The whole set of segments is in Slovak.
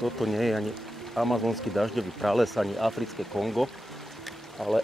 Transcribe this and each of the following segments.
Toto nie je ani amazonský dažďový prales, ani africké Kongo, ale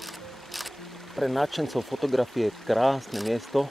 pre nadšencov fotografie je krásne miesto.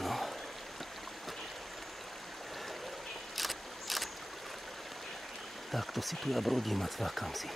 No. Takto si tu ja brodím a cvakám si.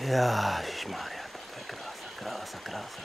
Ježišmária, toto je krása, krása, krása.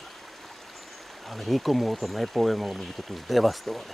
Ale nikomu o tom nepoviem, lebo by to tu zdevastovali.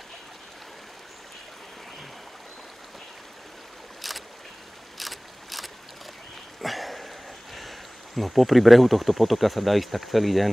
No popri brehu tohto potoka sa dá ísť tak celý deň.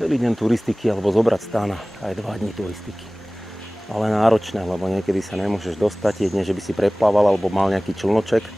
Celý deň turistiky, alebo zobrať stána aj 2 dní turistiky. Ale náročné, lebo niekedy sa nemôžeš dostať, jedne, že by si preplával alebo mal nejaký člnoček.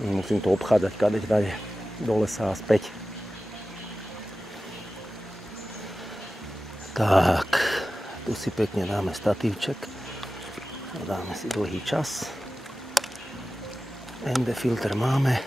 Musím to obchádzať kadeť do lesa a späť. Tak, tu si pekne dáme statívček a dáme si dlhý čas. ND filter máme.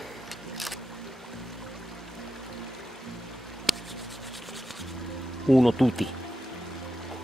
Uno tutti.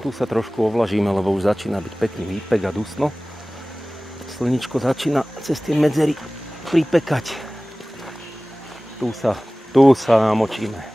Tu sa trošku ovlažíme, lebo už začína byť pekný výpek a dusno. Slničko začína cez tie medzery pripekať. Tu sa namočíme.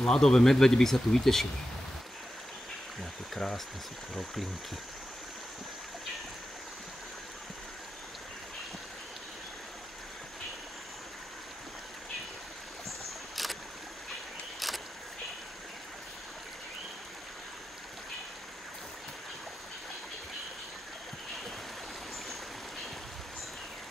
Ľadové medvede by sa tu vytešili. Nejaké krásne sú tu roklinky.